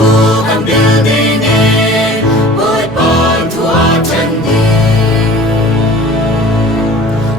khu căn building in với bàn thu attending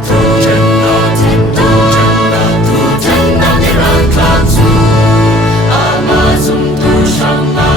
thu chân na đi ran khang su ama zum tu shang na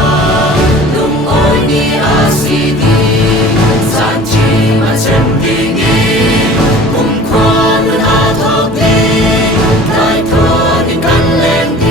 lung oi ni a si di san chi ma chen ding in cùng khoan luôn a thok đi đại thọ đi căn lên đi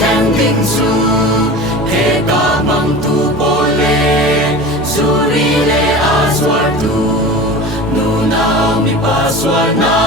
kending su he ka mang tu pole suri le aswar tu nu na mi paswar na